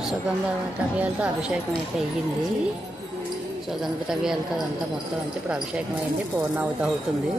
సుగంధ ద్రవ్యాలతో అభిషేకం అయితే అయ్యింది. సుగంధ ద్రవ్యాలతో అదంతా మొత్తం అంతా ఇప్పుడు అభిషేకం అయింది. పూర్ణావతి అవుతుంది.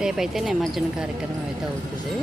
రేపైతే నిమజ్జన కార్యక్రమం అయితే అవుతుంది.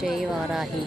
జై వారాహి.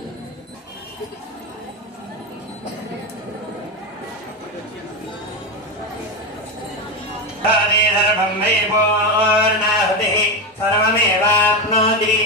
సర్వమేవాప్నోతి